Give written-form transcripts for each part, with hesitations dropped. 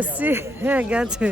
এসেছি, হ্যাঁ গেছে।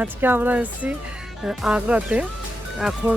আজকে আমরা এসেছি আগ্রাতে। এখন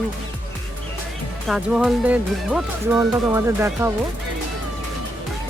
তাজমহলে ঢুকবো, তাজমহলটা তোমাদের দেখাবো।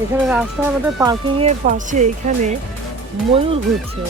এখানে রাস্তা আমাদের পার্কিংয়ের পাশে এখানে ময়ূর ঘুরছে।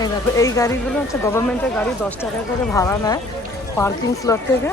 এই দেখো, এই গাড়িগুলো হচ্ছে গভর্নমেন্টের গাড়ি, 10 টাকা করে ভাড়া নেয় পার্কিং স্লট থেকে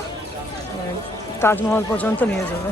তাজমহল পর্যন্ত নিয়ে যাবে।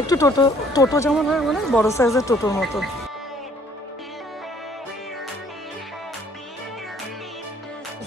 একটু টোটো টোটো যেমন হয়, মানে বড় সাইজের টোটোর মতো।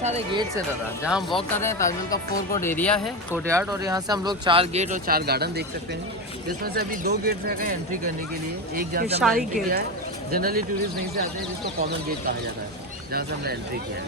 सारे गेट्स है दादा, जहाँ हम वॉक कर रहे हैं ताजमहल का 4 कोर्ट एरिया है, कोर्टयार्ड, और यहाँ से हम लोग 4 गेट और 4 गार्डन देख सकते हैं, जिसमें से अभी 2 गेट्स है एंट्री करने के लिए। एक जहाँ से हमने एंट्री किया है, जनरली टूरिस्ट नहीं से आते हैं, जिसको कॉमन गेट कहा जाता है, जहाँ से हमने एंट्री किया है।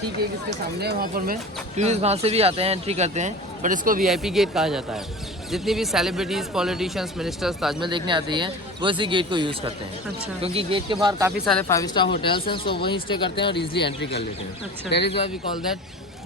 ठीक है, इसके सामने है, वहाँ पर में टूरिस्ट वहाँ से भी आते हैं, एंट्री करते हैं, बट इसको VIP गेट कहा जाता है। जितनी भी सेलिब्रिटीज़, पॉलिटिशियंस, मिनिस्टर्स ताजमहल देखने आती हैं, वो इसी गेट को यूज़ करते हैं। अच्छा। क्योंकि गेट के बाहर काफ़ी सारे 5 स्टार होटल्स हैं, सो वहीं स्टे करते हैं और इजीली एंट्री कर लेते हैं। अच्छा। That is why we call that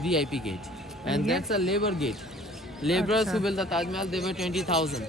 VIP gate, and that's a labor gate. Laborers who built the Taj Mahal, they were 20,000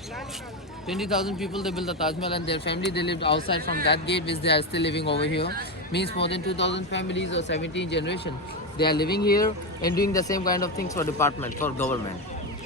people. They built the Taj Mahal, and their family, they lived outside from that gate, which they are still living over here. Means more than 2,000 families or 17 generations, they are living here and doing the same kind of things for department, for government.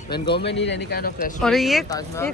When government need any kind of restoration, और ये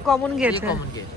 common gate है। Common gate.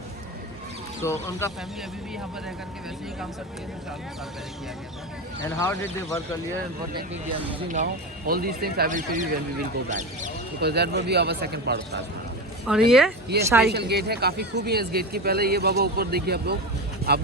तो उनका family अभी भी यहाँ पर रह करके वैसे ही काम करती है जैसे 400 साल पहले किया गया था। And how did they work earlier and what technique they are using now? All these things I will show you when we will go back, because that will be our second part of Taj Mahal. और ये special gate है, काफी खूबी है इस gate की। पहले ये बाबा ऊपर देखिए आप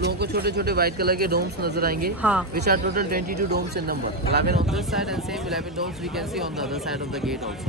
लोगों को छोटे छोटे व्हाइट कलर के डोम्स नजर आएंगे, which are total 22 domes in number. 11 on this side and same 11 domes we can see on the other side of the gate also.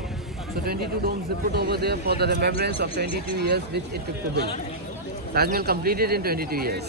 So 22 domes they put over there for the remembrance of 22 years which it took to build. Taj Mahal completed in 22 years.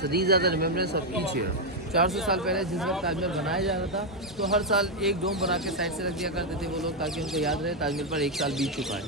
So these are the remembrance of each year. 400 साल पहले जिस वक्त ताजमहल बनाया जा रहा था, तो हर साल एक डोम बना के साइड से रख दिया करते थे वो लोग, ताकि उनको याद रहे ताजमहल पर 1 साल बीत चुका है।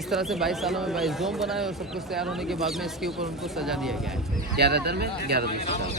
इस तरह से 22 सालों में 22 डोम बनाए और सब कुछ तैयार होने के बाद में इसके ऊपर उनको सजा दिया गया है। 11 दर में 11 दूसरे साल।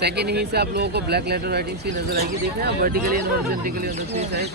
सेकेंड, यहीं से आप लोगों को ब्लैक लेटर राइटिंग्स भी नजर आएगी। देख रहे हैं आप, vertically and horizontally on the 3 side.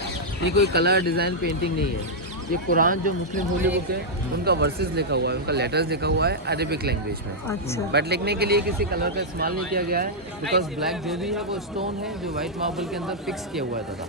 ये कोई कलर डिज़ाइन पेंटिंग नहीं है, ये कुरान जो मुस्लिम होली बुक है उनका वर्सेस लिखा हुआ है, उनका लेटर्स लिखा हुआ है अरेबिक लैंग्वेज में। अच्छा। बट लिखने के लिए किसी कलर का इस्तेमाल नहीं किया गया है, बिकॉज ब्लैक जो भी है वो स्टोन है जो वाइट मार्बल के अंदर फिक्स किया हुआ है दादा।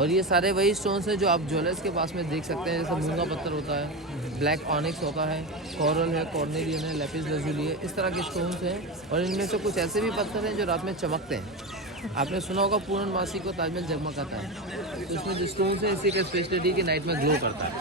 और ये सारे वही स्टोन्स हैं जो आप ज्वेलर्स के पास में देख सकते हैं, जैसे मूंगा पत्थर होता है, ब्लैक ऑनिक्स होता है, कोरल है, कॉर्नेलियन है, लेपिस लजुली है, इस तरह के स्टोन्स हैं। और इनमें से कुछ ऐसे भी पत्थर हैं जो रात में चमकते हैं। आपने सुना होगा पूर्णमासी को ताजमहल जगमगाता है, तो इसमें जो स्टोन्स है इसी का स्पेशलिटी कि नाइट में ग्लो करता है।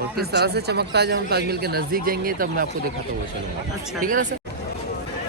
और किस तरह से चमकता है, जब हम ताजमहल के नज़दीक जाएंगे तब मैं आपको दिखाता हुआ चलूँगा। ठीक है ना सर?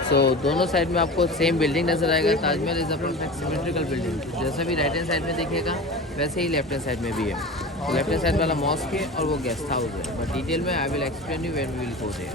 सो दोनों साइड में आपको सेम बिल्डिंग नजर आएगा। Taj Mahal is a perfect symmetrical building, जैसे भी राइट हैंड साइड में देखिएगा वैसे ही लेफ्ट हैंड साइड में भी है। तो लेफ्ट हैंड साइड वाला मॉस्क है और वो गेस्ट हाउस है, बट डिटेल में I will explain you when we will go there.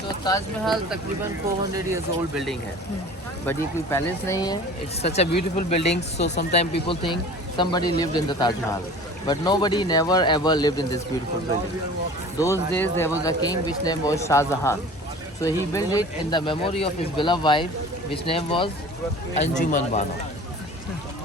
तो ताजमहल तकरीबन 400 years old बिल्डिंग है, बट ये कोई पैलेस नहीं है। It's such a beautiful building, so sometime people think somebody lived in the Taj Mahal, but nobody never ever lived in this beautiful building. Those days there was a king which name was Shah Jahan, so he built it in the memory of his beloved wife which name was Anjuman Bano.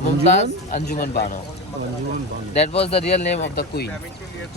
Mumtaz Anjuman Bano. That was the real name of the queen.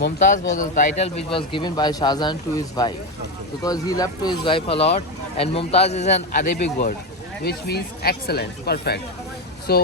Mumtaz was a title which was given by Shah Jahan to his wife because he loved to his wife a lot, and Mumtaz is an Arabic word which means excellent, perfect. So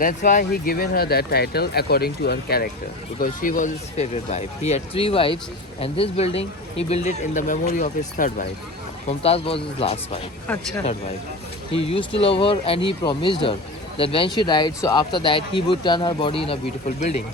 that's why he given her that title according to her character, because she was his favorite wife. He had 3 wives, and this building he built it in the memory of his 3rd wife. Mumtaz was his last wife, अच्छा। 3rd wife. He used to love her, and he promised her that when she died, so after that he would turn her body in a beautiful building.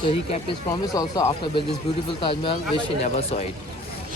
So he kept his promise also after building this beautiful Taj Mahal, which she never saw it,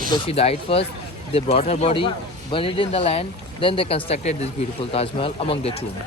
because she died first. They brought her body, burned it in the land, then they constructed this beautiful Taj Mahal among the tomb.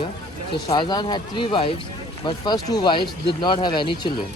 Yeah. So Shah Jahan had 3 wives, but first 2 wives did not have any children.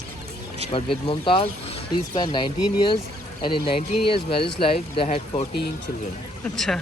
But with Mumtaz, he spent 19 years, and in 19 years marriage life, they had 14 children. अच्छा।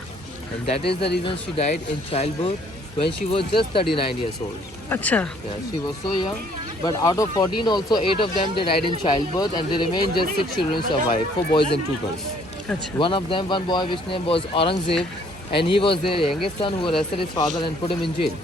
And that is the reason she died in childbirth, when she was just 39 years old. अच्छा. Yeah, she was so young. But out of 14, also 8 of them they died in childbirth, and they remained just 6 children survived, 4 boys and 2 girls. अच्छा. One of them, one boy, which name was Aurangzeb, and he was their youngest son who arrested his father and put him in jail.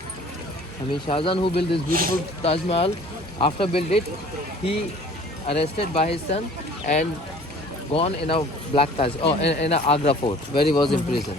I mean, Shah Jahan, who built this beautiful Taj Mahal, after built it, he arrested by his son and gone in a black Taj, in a Agra fort where he was in prison.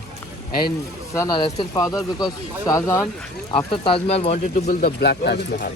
And son arrested father because Shah Jahan, after Taj Mahal, wanted to build the black Taj Mahal.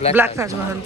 Black Taj Mahal.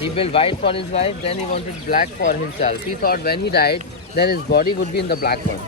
He built white for his wife, then he wanted black for himself. He thought when he died, then his body would be in the black one.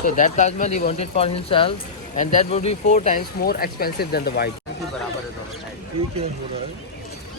So that Taj Mahal he wanted for himself, and that would be 4 times more expensive than the white. बराबर है दोनों side. ये क्या हो रहा है?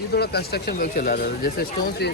ये थोड़ा कंस्ट्रक्शन वर्क चला रहा है, जैसे स्टोन से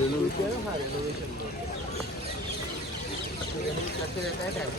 रेनोवेशन करते रहता है टाइम.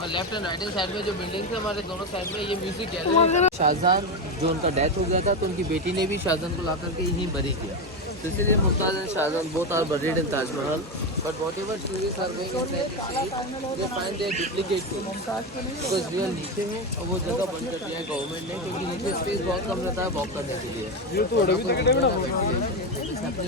और left and right hand side में जो बिल्डिंग है हमारे दोनों साइड में, ये म्यूजिक गैलरी. शाहजहान जो उनका डेथ हो गया था, तो उनकी बेटी ने भी शाहजहान को ला करके यहीं बरी किया. तो इसलिए Mumtaz and Shah Jahan both are buried in Taj Mahal. But whatever tourists are going inside the city, they find their duplicate tombs. Because real नीचे है और वो जगह बंद कर दिया है गवर्नमेंट ने, क्योंकि नीचे स्पेस बहुत कम रहता है वॉक करने के लिए. ये तो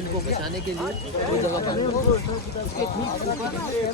इनको बचाने के लिए वो जगह बंद उसके ठीक ऊपर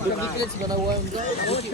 डुप्लीकेट्स बना हुआ है उनका,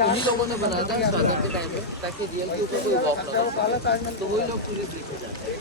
उन्हीं लोगों ने बनाया था शाहजहां के टाइम में, ताकि रियल के ऊपर कोई वॉक ना करे. तो वही लोग टूरिस्ट देखे जाते हैं.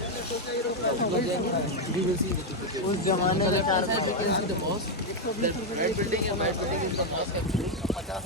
उस जमाने में red building and white building is the mosque actually,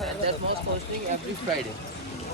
and that mosque hosting every Friday.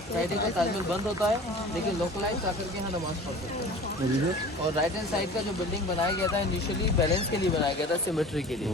Friday को ताजमहल बंद होता है, लेकिन लोकलाइज आकर के यहाँ नमाज पढ़ सकते हैं. और राइट हैंड साइड का जो बिल्डिंग बनाया गया था इनिशियली बैलेंस के लिए बनाया गया था, सिमेट्री के लिए.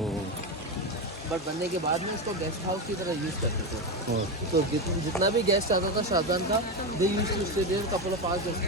बट बनने के बाद में इसको गेस्ट हाउस की तरह यूज़ करते थे. तो जितना भी गेस्ट आता था शाहजहां का, they used to stay there couple of hours just.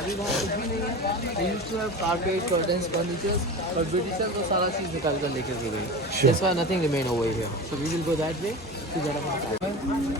अभी वहाँ कुछ भी नहीं है. They used to have carpet, curtains, furnitures, और ब्रिटिशर्स तो सारा चीज़ निकाल कर लेकर के गए. That's why nothing remain over here. So we will go that way to get a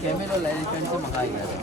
camel और एलिफेंट से मंगाया गया था.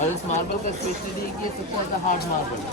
और इस मार्बल का स्पेशलिटी है कि ये सबसे ज़्यादा हार्ड मार्बल है.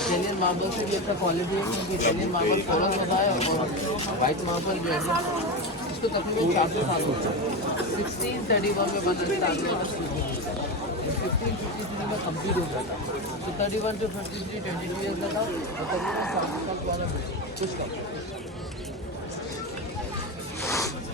इटालियन मार्बल से भी अच्छा क्वालिटी है, क्योंकि इटालियन मार्बल फॉरस होता है, और वाइट मार्बल जो है इसको तकरीबन 400 साल हो गया. 1631 में बनना स्टार्ट हुआ था, 1553 में कम्प्लीट हो गया था. तो 31 to 53 22 ईयर्स का था, और तकरीबन 700 साल पुराना कुछ कम.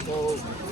तो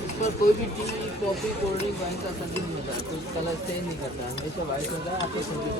इस पर कोई भी T, coffee, cold drink, wine का असर नहीं होता है. कोई कलर स्टेन नहीं करता है, हमेशा वाइट होता है आपके संगी.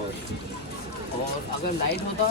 और अगर लाइट होता,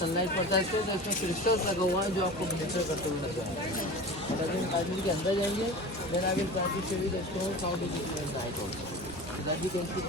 सनलाइट पड़ता है इसको, तो इसमें क्रिस्टल्स लगा हुआ है जो आपको ग्लिटर करते हुए नजर आएंगे. और अगर हम ताजमहल के अंदर जाएंगे, then I will try to show you the stones how to different light also, that we can see.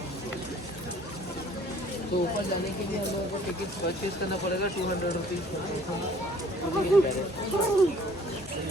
तो ऊपर जाने के लिए हम लोगों को टिकट परचेज करना पड़ेगा 200 rupees.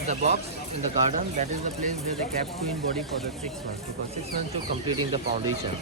The box in the garden, that is the place where they kept queen body for the 6 months, because 6 months took completing the foundation,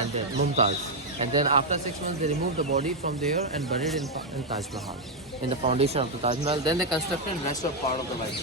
and then Mumtaz, and then after 6 months they removed the body from there and buried in Taj Mahal, in the foundation of the Taj Mahal. Then they constructed rest of part of the White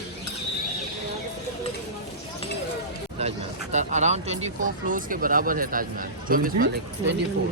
Taj Mahal. Around 24 floors के बराबर है ताज महल. 24 माले 24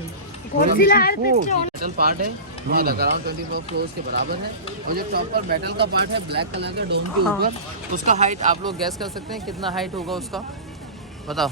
metal part है, around 24 floors के बराबर है. और जो top पर मेटल का पार्ट है ब्लैक कलर के डोम के ऊपर, उसका हाइट आप लोग गैस कर सकते हैं कितना हाइट होगा उसका, बताओ.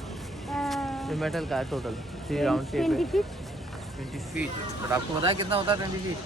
जो मेटल का है टोटल 3 राउंड शेप है, 20 फीट. बट आपको पता है कितना होता है 20 फीट?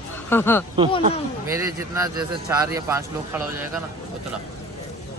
मेरे जितना, जैसे 4 या 5 लोग खड़ा हो जाएगा ना, उतना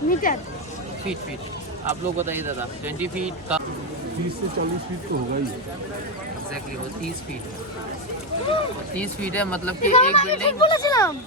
मीटर. फीट आप लोग बताइए दादा. 20 फीट का 30 से 40 फीट तो होगा ही. एग्जैक्टली वो 30 फीट. 30 फीट है, मतलब कि एक बिल्डिंग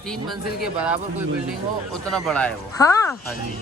3 मंजिल के बराबर कोई बिल्डिंग हो, उतना बड़ा है वो. हाँ जी.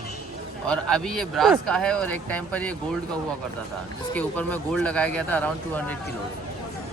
और अभी ये ब्रास का है, और एक टाइम पर ये गोल्ड का हुआ करता था, जिसके ऊपर में गोल्ड लगाया गया था अराउंड 200 किलो.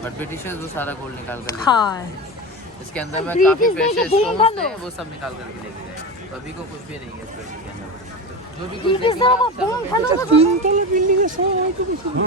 बट ब्रिटिशर्स वो सारा गोल्ड निकाल कर लेके, इसके अंदर में काफी प्रेशियस स्टोन्स थे, वो सब निकाल करके लेके गए. तो अभी को कुछ भी नहीं है इस बिल्डिंग के अंदर.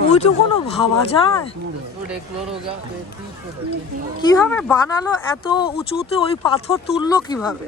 ওইটুকুনো ভাবা যায় কিভাবে বানালো, এত উঁচুতে ওই পাথর তুললো কিভাবে?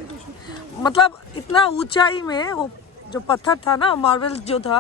मतलब इतना ऊंचाई में वो जो पत्थर था ना, मार्बल जो था,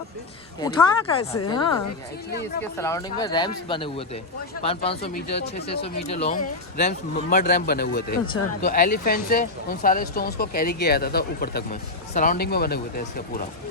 उठाया कैसे? हाँ, एक्चुअली इसके सराउंडिंग में रैम्प्स बने हुए थे, 500 meter 600 meter long ramps, mud ramp बने हुए थे. अच्छा. तो एलिफेंट से उन सारे स्टोन्स को कैरी किया जाता था ऊपर तक में. सराउंडिंग में बने हुए थे इसके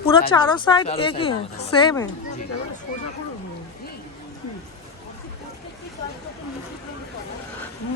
पूरा चारों साइड एक ही है, सेम है.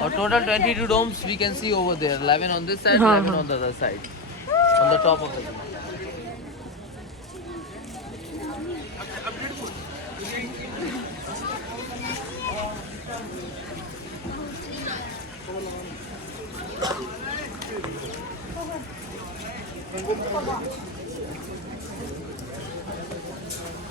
और total 22 domes we can see over there. 11 on this side, 11 on the other side. On the top of the dome.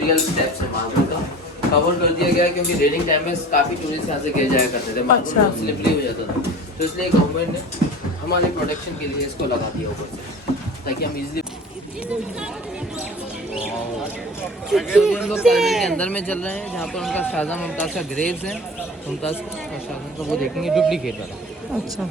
Real steps है मार्बल का कवर कर दिया गया है क्योंकि रेनिंग टाइम में काफी टूरिस्ट यहाँ से गिर जाया करते थे मार्बल बहुत स्लिपरी हो जाता था तो इसलिए गवर्नमेंट ने हमारे प्रोटेक्शन के लिए इसको लगा दिया ऊपर से ताकि हम इजीली हम लोग ताजमहल के अंदर में चल रहे हैं जहाँ पर उनका शाहजहां मुमताज़ का ग्रेव्स है मुमताज़ और शाहजहां का वो देखेंगे डुप्लीकेट वाला अच्छा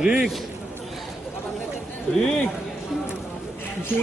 रिक रिक और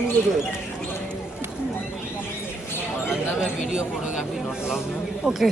अंदर में वीडियो फोटोग्राफी नॉट अलाउड है ओके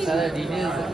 सारा डिटेल्स है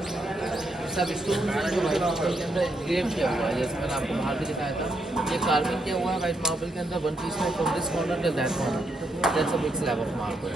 सब स्टोन जो वाइट मार्बल के अंदर इंग्रेव किया हुआ है जैसे मैंने आपको बाहर भी दिखाया था ये कार्विंग किया हुआ है वाइट मार्बल के अंदर वन पीस में from this corner till that corner that's a big slab of marble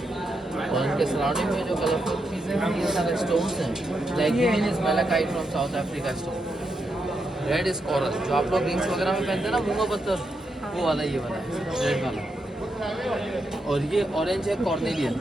और इनके सराउंडिंग में जो कलरफुल चीज़ें हैं ये सारे स्टोन्स हैं like green is malachite from south Africa stone red is coral जो आप लोग रिंग्स वगैरह में पहनते हैं ना मूंगा पत्थर वो वाला ये वाला है रेड वाला और ये ऑरेंज है कॉर्नेलियन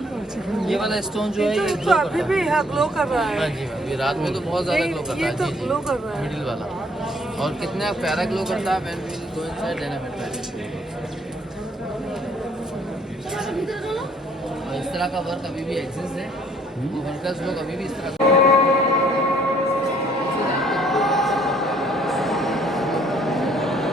ये वाला स्टोन जो है ये तो अभी भी ग्लो कर रहा है हाँ जी मैम ये रात में तो बहुत ज़्यादा ग्लो करता है तो जी जी ग्लो कर रहा है मिडिल वाला और कितना प्यारा ग्लो करता है when we will go inside then I will और इस तरह का वर्क अभी भी एग्जिस्ट है वो वर्कर्स लोग अभी भी इस तरह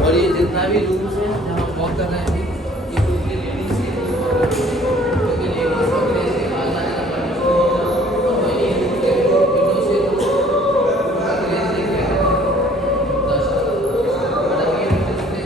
और ये जितना भी रूम्स है जहाँ हम वॉक कर रहे हैं ये पूरी लेडीज के लिए क्योंकि लेडीज को ऐसे आ जाने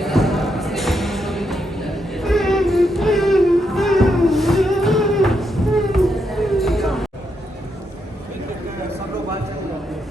का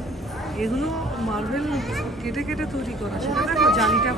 এগুলো মার্বেল কেটে কেটে তৈরি করা সেটা দেখো জালিটা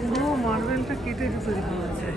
পুরো মার্বেলটা কেটে তৈরি করা হয়েছে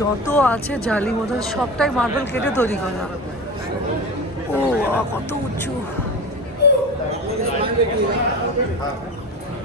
যত আছে জালি মতো সবটাই মার্বেল কেটে তৈরি করা ও কত উঁচু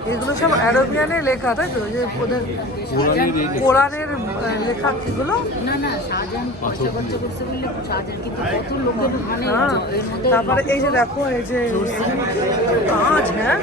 এগুলো সব অ্যারাবিয়ানে লেখা তাই তো যে ওদের কোরআনের লেখা কিগুলো না না শাহজাহান পয়সা খরচা করছে বললে শাহজাহান কিন্তু কত লোকের মানে এর মধ্যে তারপরে এই যে দেখো এই যে কাঁচ হ্যাঁ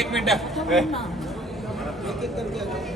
एक मिनट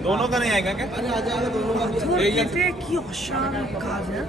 दोनों का नहीं आएगा क्या এতে কি অসাধারণ কাজ হ্যাঁ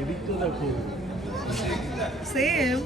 এদিকটা দেখো সেম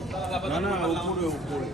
না না উপরে উপরে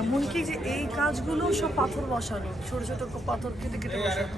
এমনকি যে এই কাজগুলো সব পাথর বসানো ছোট ছোট পাথর কেটে কেটে বসানো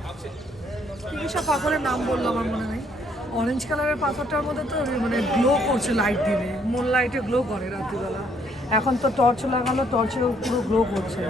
কি সব পাথরের নাম বললো আমার মনে নেই অরেঞ্জ কালারের পাথরটার মধ্যে তো মানে গ্লো করছে লাইট দিলে মুন লাইটে গ্লো করে রাত্রিবেলা এখন তো টর্চ লাগানো টর্চের পুরো গ্লো করছে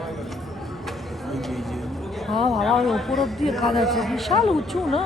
হ্যাঁ বাবা ওই ওপর অব্দি কাজ আছে বিশাল উঁচু না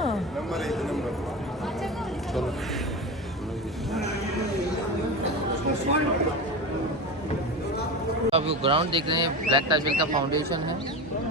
अब ग्राउंड देख रहे हैं, ब्लैक ताजमहल का फाउंडेशन है,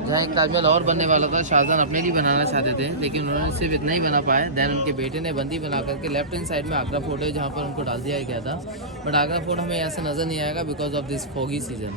जहाँ एक ताजमहल और बनने वाला था। शाहजहां अपने लिए बनाना चाहते थे, लेकिन उन्होंने सिर्फ इतना ही बना पाए। देन उनके बेटे ने बंदी बना करके लेफ्ट हैंड साइड में आगरा फोर्ट है, जहाँ पर उनको डाल दिया गया था। बट आगरा फोर्ट हमें यहाँ से नज़र नहीं आएगा because of this foggy season.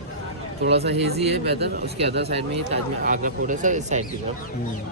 थोड़ा सा हेजी है वेदर। उसके अदर साइड में ये ताजमहल आगरा फोर्ट है सर, इस साइड की तरफ,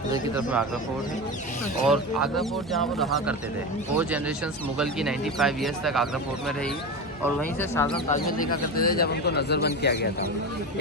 इधर की तरफ में आगरा फोर्ट है। और आगरा फोर्ट जहाँ वो रहा करते थे, 4 जनरेशन मुगल की 95 ईयर्स तक आगरा फोर्ट में रही। और वहीं से शाहजहां ताजमहल देखा करते थे जब उनको नज़रबंद किया गया था।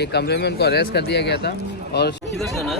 एक कमरे में उनको अरेस्ट कर दिया गया था। और किधर जाना है?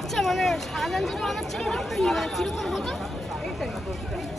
अच्छा মানে শাহজাহান যেটা বানাচ্ছিল ওটা কি মানে কিরকম হতো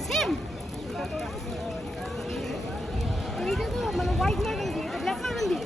সেম এইটা তো মানে হোয়াইট মার্বেল দিয়ে এটা ব্ল্যাক মার্বেল দিয়ে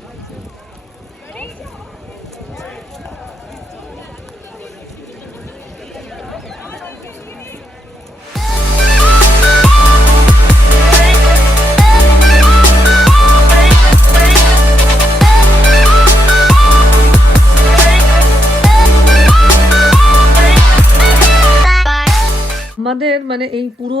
আমাদের মানে এই পুরো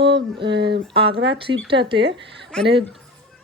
আগ্রা ট্রিপটাতে মানে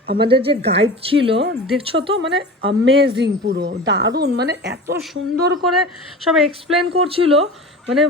আমাদের যে গাইড ছিল দেখছো তো, মানে অ্যামেজিং, পুরো দারুণ, মানে এত সুন্দর করে সব এক্সপ্লেন করছিল, মানে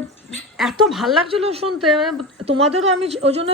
এত ভাল লাগছিল শুনতে। মানে তোমাদেরও আমি ওই জন্য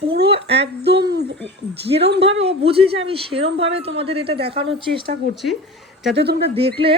পুরো একদম যেরমভাবে ও বুঝিয়েছে আমি সেরমভাবে তোমাদের এটা দেখানোর চেষ্টা করছি, যাতে তোমরা দেখলে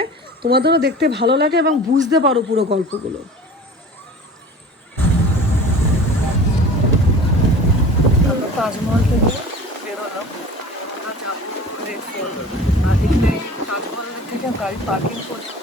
তোমাদেরও দেখতে ভালো লাগে এবং বুঝতে পারো পুরো গল্পগুলো। তাজমহল থেকে বেরোলাম, আমরা যাবো রেড ফোর্ট। আর এখানে তাজমহল থেকে গাড়ি পার্কিং পর্যন্ত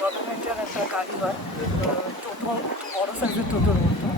গভর্নমেন্টের একটা গাড়ি হয়, টোটো, বড়ো সাইজের টোটোর মতো।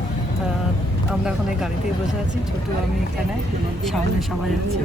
আমরা এখন এই গাড়িতেই বসে আছি, ছোটো আমি এখানে, সামনে সবাই যাচ্ছি।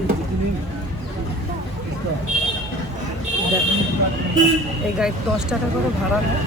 এই গাড়ি 10 টাকা করে ভাড়া নেয়,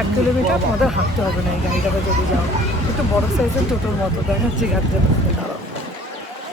1 কিলোমিটার আমাদের হাঁটতে হবে না এই গাড়িটাতে যদি যাও। একটু বড়ো সাইজের টোটোর মতো দেখাচ্ছি গাড়িটা, দাঁড়াও।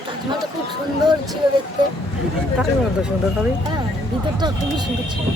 তাজমহলটা খুব সুন্দর ছিল দেখতে। তাজমহলটা সুন্দর হবে, হ্যাঁ ভিতরটা খুবই সুন্দর ছিল।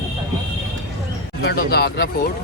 Front of the Agra fort,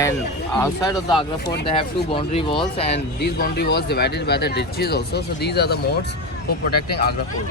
and outside of the Agra fort they have 2 boundary walls, and these boundary walls divided by the ditches also. So these are the moats for protecting Agra fort.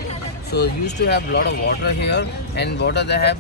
So used to have a lot of water here, and water they have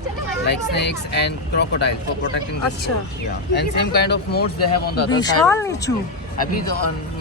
like snakes and crocodiles for protecting this Acha. fort. Yeah, and same kind of moats they have on the other বিশাল side. নিচু। Abhi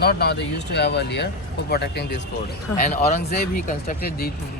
not now, they used to have earlier for protecting this fort. And Aurangzeb he constructed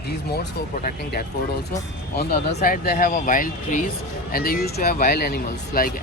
these moats for protecting that fort also. On the other side they have a wild trees, and they used to have wild animals like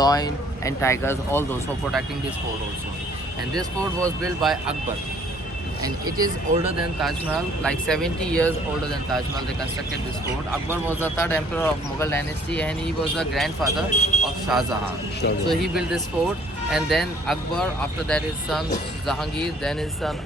lion and tigers, all those for protecting this fort also. And this fort was built by Akbar, and it is older than Taj Mahal, like 70 years older than Taj Mahal. They constructed this fort. Akbar was the 3rd emperor of Mughal dynasty, and he was the grandfather of Shah Jahan. So he built this fort, and then Akbar, after that his son Jahangir, then his son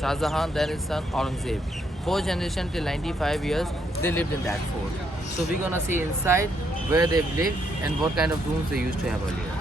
Shah Jahan, then his son Aurangzeb. 4 generations till 95 years they lived in that fort. So we're gonna see inside where they lived and what kind of rooms they used to have earlier.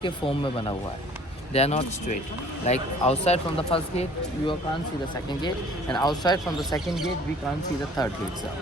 के form में बना हुआ है, they are not straight. Like outside from the first gate you can't see the second gate, and outside from the second gate we can't see the third gate, sir.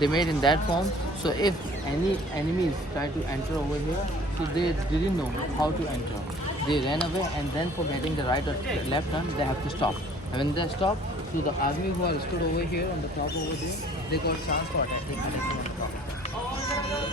They made in that form, so if any enemies try to enter over here, so they didn't know how to enter, they ran away, and then for getting the right or left turn they have to stop. And when they stop, so the army who are stood over here on the top over there, they got chance for attacking on the top.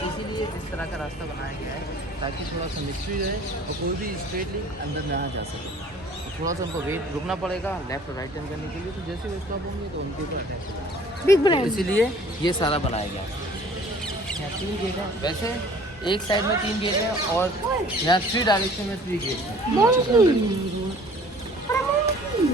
इसीलिए इस तरह का रास्ता बनाया गया है ताकि थोड़ा सा मिस्ट्री रहे और कोई भी स्ट्रेटली अंदर ना जा सके। थोड़ा सा उनको वेट रुकना पड़ेगा लेफ्ट और राइट टर्न करने के लिए, तो जैसे वो स्टॉप होंगे तो उनके ऊपर अटैक होगा। बिग ब्रेन इसीलिए ये सारा बनाया गया है। यहाँ 3 गेट है, वैसे एक साइड में 3 गेट है और यहाँ 3 डायरेक्शन में 3 गेट है।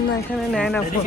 না এখানে নেয় না ফোন।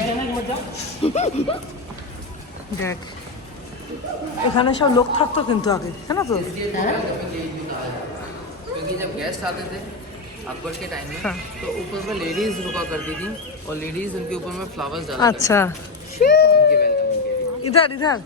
দেখ এখানে সব লোক থাকতো কিন্তু আগে, হ্যাঁ না তো? क्योंकि जब गेस्ट आते थे अकबर के टाइम में, हाँ। तो ऊपर में लेडीज रुका करती थी और लेडीज उनके ऊपर में फ्लावर्स डाला अच्छा करती थी उनके वेलकमिंग के लिए। इधर इधर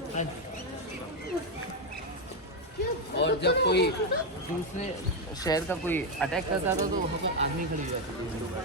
और जब कोई दूसरे शहर का कोई अटैक करता था तो वहाँ पर आर्मी खड़ी हो जाती थी हिंदू का।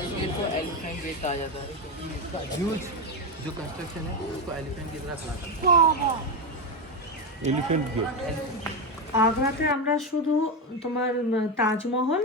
इस गेट को एलिफेंट गेट कहा जाता है। ह्यूज जो कंस्ट्रक्शन है उसको एलिफेंट की तरह खड़ा करता है। Elephant gate. আগ্রাতে আমরা শুধু তোমার তাজমহল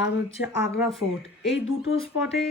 আর হচ্ছে আগ্রা ফোর্ট এই দুটো স্পটে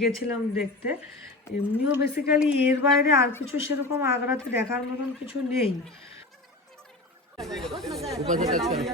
গেছিলাম দেখতে। এমনিও বেসিক্যালি এর বাইরে আর কিছু সেরকম আগ্রাতে দেখার মতন কিছু নেই। ऊपर से टच करो।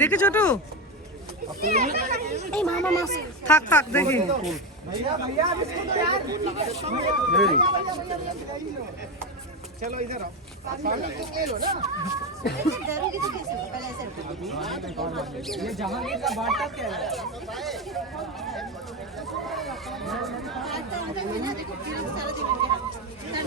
দেখে ছোট এই মামা মাছ থাক থাক দেখি।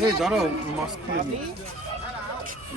এই ধরো মাছ খুলে দিই।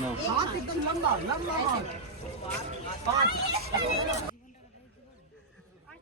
না আর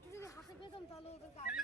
যদি হাতে পেতাম তাহলে ওদেরকে আগে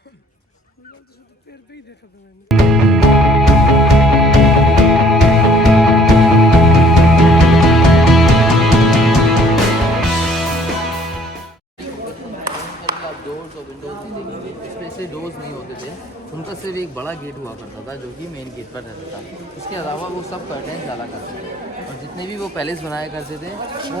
डोर्स और विंडोज नहीं देखेंगे, इसमें से डोर्स नहीं होते थे, उनका सिर्फ एक बड़ा गेट हुआ करता था जो कि मेन गेट पर रहता था। इसके अलावा वो सब कर्टेंस डाला करते थे और जितने भी वो पैलेस बनाया करते थे वो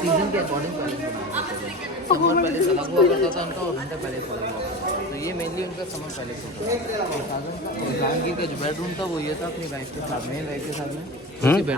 सीजन के अकॉर्डिंग पैलेस बनाया करते थे। समर पैलेस अलग हुआ करता था उनका और विंटर पैलेस अलग हुआ करता था। तो ये मेनली उनका समर पैलेस होता था। और जहांगीर का जो बेडरूम था वो ये था अपनी वाइफ के साथ में, वाइफ के साथ में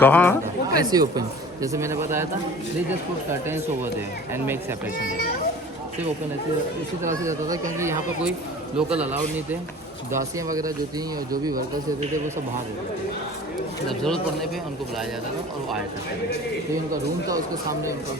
कहाँ ऐसे ओपन, जैसे मैंने बताया था, they just put curtains over there and make separation there. सिर्फ ओपन ऐसे उसी तरह से जाता था क्योंकि यहाँ पर कोई लोकल अलाउड नहीं थे। दासियाँ वगैरह जो थी और जो भी वर्कर्स रहते थे वो सब बाहर रहते थे। जब ज़रूरत पड़ने पे उनको बुलाया जाता था और वो आया करते थे। तो उनका रूम था, उसके सामने उनका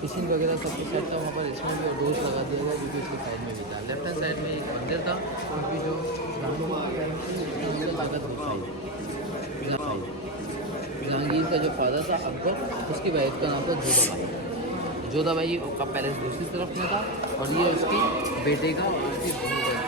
किचन वगैरह सब कुछ सेट था वहाँ पर। इसमें भी डोर्स लगा दिया गया जो कि इसकी साइड में भी था। लेफ्ट हैंड साइड में एक मंदिर था क्योंकि जो जहांगीर का जो फादर था अकबर, उसकी वाइफ का नाम था जोधाबाई। जोधाबाई का पैलेस दूसरी तरफ में था और ये उसकी बेटे का उसकी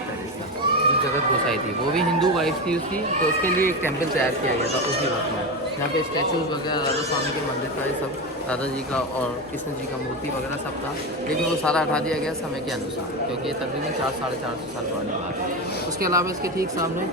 पैलेस था जो जगत गोसाई थी, वो भी हिंदू वाइफ थी उसकी। तो उसके लिए एक टेम्पल तैयार किया गया था उसी वक्त में। यहाँ पे स्टैचूज वगैरह राधा स्वामी के मंदिर था, ये सब दादाजी का और कृष्ण जी का मूर्ति वगैरह सब था। लेकिन वो सारा हटा दिया गया समय के अनुसार क्योंकि ये तकरीबन 400-450 साल पुरानी बात है। उसके अलावा इसके ठीक सामने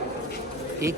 एक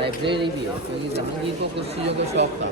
लाइब्रेरी भी है क्योंकि जहांगीर को कुछ चीज़ों का शौक़ था।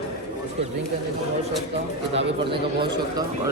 उसको ड्रिंक करने का बहुत शौक़ था, किताबें पढ़ने का बहुत शौक़ था और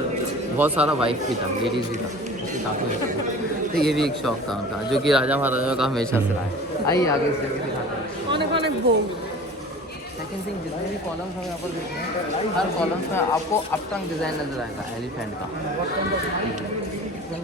बहुत सारा वाइफ भी था, लेडीज़ भी था उसके साथ में। तो ये भी एक शौक़ था उनका जो कि राजा महाराजा का हमेशा से रहा है। आइए आगे इस जगह दिखाते हैं। অনেক অনেক বউ। सेकेंड थिंग, जितने भी कॉलम्स हम यहाँ पर देखते हैं हर कॉलम्स में आपको अपटंग डिज़ाइन नजर आएगा एलिफेंट का। अपटंग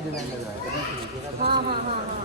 डिज़ाइन नजर आएगा। हाँ हाँ हाँ हाँ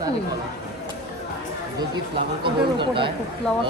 सारे कॉलम जो कि फ्लावर को होल्ड करता है और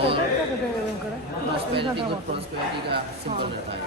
प्रॉस्पेरिटी का सिंबल रहता है,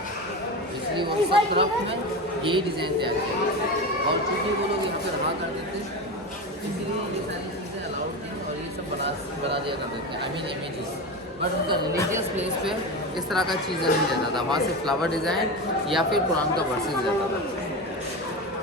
इसलिए वो सब तरफ में यही डिज़ाइन तैयार किया गया। और चूँकि वो लोग यहाँ पे रहा करते थे इसीलिए ये सारी चीज़ें अलाउड थी और ये सब बना दिया करते थे। आई मीन इमेजेस, बट उनका रिलीजियस प्लेस पे इस तरह का चीज़ नहीं रहता था। वहाँ से फ्लावर डिज़ाइन या फिर कुरान का वर्सेस रहता था।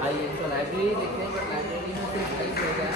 आइए तो लाइब्रेरी देखते हैं, लाइब्रेरी में सिर्फ यही होता है।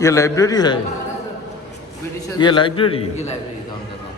ये लाइब्रेरी है, ब्रिटिशर्स ये लाइब्रेरी ये लाइब्रेरी काम कर रहा है।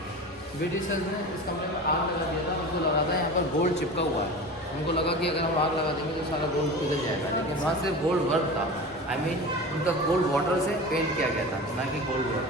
ब्रिटिशर्स ने इस कमरे में आग लगा दिया था, उनको लगा था यहाँ पर गोल्ड चिपका हुआ है। उनको लगा कि अगर हम आग लगा देंगे तो सारा गोल्ड पिघल जाएगा, लेकिन वहाँ सिर्फ गोल्ड वर्क था। आई मीन उनका गोल्ड वाटर से पेंट किया गया था, ना कि गोल्ड वर्क।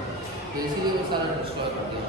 तो इसीलिए वो सारा डिस्ट्रॉय कर दिया।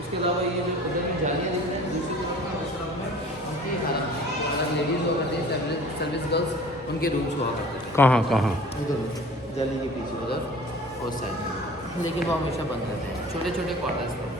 उसके अलावा ये जो उधर की जालियाँ दिख रही हैं दूसरी तरफ में उनकी अलग लेडीज़ हुआ करती है, सर्विस गर्ल्स, उनके रूम्स हुआ करते थे कहाँ कहाँ उधर जाली के पीछे उधर उस साइड, लेकिन वो हमेशा बंद रहते हैं छोटे छोटे क्वार्टर्स में।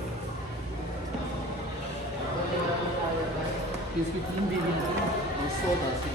इसकी 3 बीवियाँ थी और 100 दासी।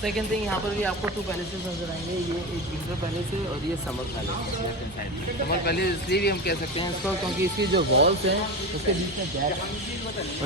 सेकेंड थिंग यहाँ पर भी आपको 2 पैलेसेस नजर आएंगे, ये एक विंटर पैलेस है और ये समर पैलेस है। साइड में समर पैलेस इसलिए भी हम कह सकते हैं इसको क्योंकि इसकी जो वॉल्स हैं उसके बीच में गैप,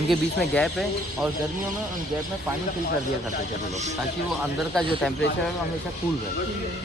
उनके बीच में गैप है और गर्मियों में उन गैप में पानी फिल कर दिया करते थे वो लोग, ताकि वो अंदर का जो टेम्परेचर है वो हमेशा कूल रहे।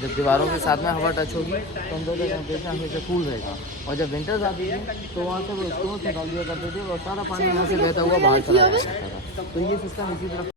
जब दीवारों के साथ में हवा टच होगी तो अंदर का टेम्परेचर हमेशा कूल रहेगा, और जब विंटर्स आती थी तो वहाँ से वो स्टोन्स निकाल दिया करते थे और सारा पानी वहाँ से बहता हुआ बाहर चला जाता था। तो ये सिस्टम इसी तरह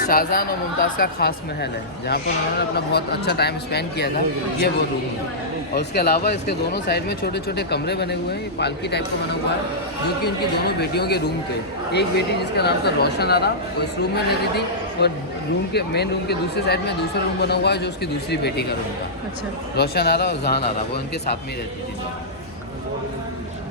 शाहजहान और मुमताज़ का खास महल है जहाँ पर उन्होंने अपना बहुत अच्छा टाइम स्पेंड किया था। ये वो रूम है और उसके अलावा इसके दोनों साइड में छोटे छोटे कमरे बने हुए हैं, ये पालकी टाइप का बना हुआ है जो कि उनकी दोनों बेटियों के रूम थे। एक बेटी जिसका नाम था रोशन आरा वो इस रूम में रहती थी और रूम के मेन रूम के दूसरे साइड में दूसरा रूम बना हुआ है जो उसकी दूसरी बेटी का रूम था। अच्छा, रोशन आरा और जहान आरा वो उनके साथ में ही रहती थी।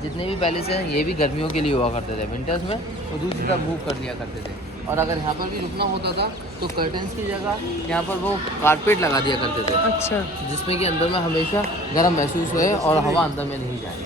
जितने भी पैलेस हैं ये भी गर्मियों के लिए हुआ करते थे, विंटर्स में वो दूसरी तरफ मूव कर लिया करते थे। और अगर यहाँ पर भी रुकना होता था तो कर्टन्स की जगह यहाँ पर वो कारपेट लगा दिया करते थे। अच्छा, जिसमें कि अंदर में हमेशा गर्म महसूस होए और हवा अंदर में नहीं जाए।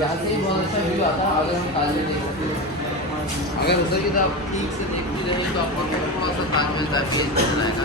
यहाँ से ही बहुत अच्छा व्यू आता है। अगर हम ताजमहल देखते अगर उधर की तरफ ठीक से देखते रहे तो आपको थोड़ा सा ताजमहल का फेस नजर आएगा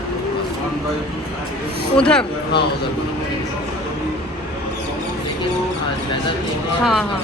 उधर। हाँ उधर, लेकिन हाँ हाँ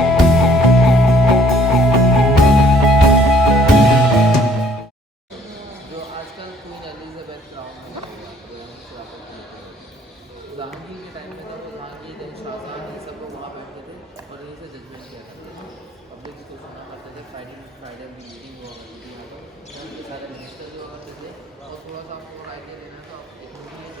जहांगीर के टाइम में जब जहांगीर शाहजहां ये सब लोग वहाँ बैठते थे और यहीं से जजमेंट किया करते थे। पब्लिक इसको सुना करते थे। फ्राइडे की मीटिंग हुआ करती थी यहाँ पर, यहाँ के सारे मिनिस्टर हुआ करते थे। और थोड़ा सा आपको आइडिया देना है तो आप एक मीटिंग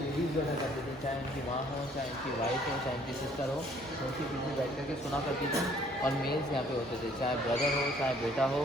रिलीज बना करते थे, चाहे उनकी माँ हो, चाहे उनकी वाइफ हो, चाहे उनकी सिस्टर हो, तो उनके पीछे बैठ करके सुना करती थी। और मेल्स यहाँ पे होते थे, चाहे ब्रदर हो, चाहे बेटा हो,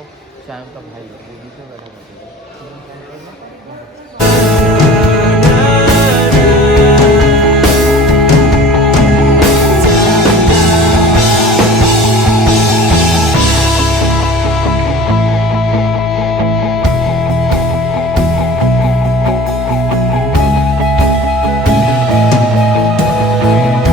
चाहे उनका भाई हो, वो बीच में बैठा करते थे।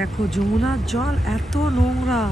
দেখো যমুনার জল এত নোংরা,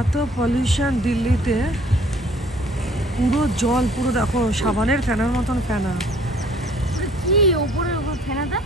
এত পলিউশন দিল্লিতে, পুরো জল পুরো দেখো সাবানের ফেনার মতন ফেনা। কি উপরের উপর ফেনাটা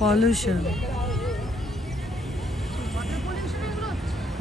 পলিউশন।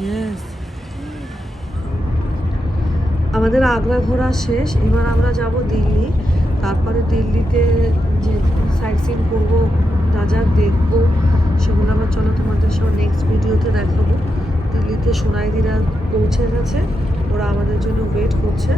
ইয়েস, আমাদের আগ্রা ঘোরা শেষ, এবার আমরা যাব দিল্লি। তারপরে দিল্লিতে যে সাইট সিন করবো, যা যা দেখবো সেগুলো আবার চলো তোমাদের সব নেক্সট ভিডিওতে দেখাবো। দিল্লিতে সোনাইদিরা পৌঁছে গেছে, ওরা আমাদের জন্য ওয়েট করছে।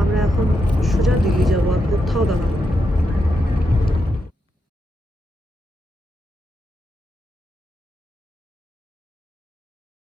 আমরা এখন সোজা দিল্লি যাবো, আর কোথাও দাঁড়াবো।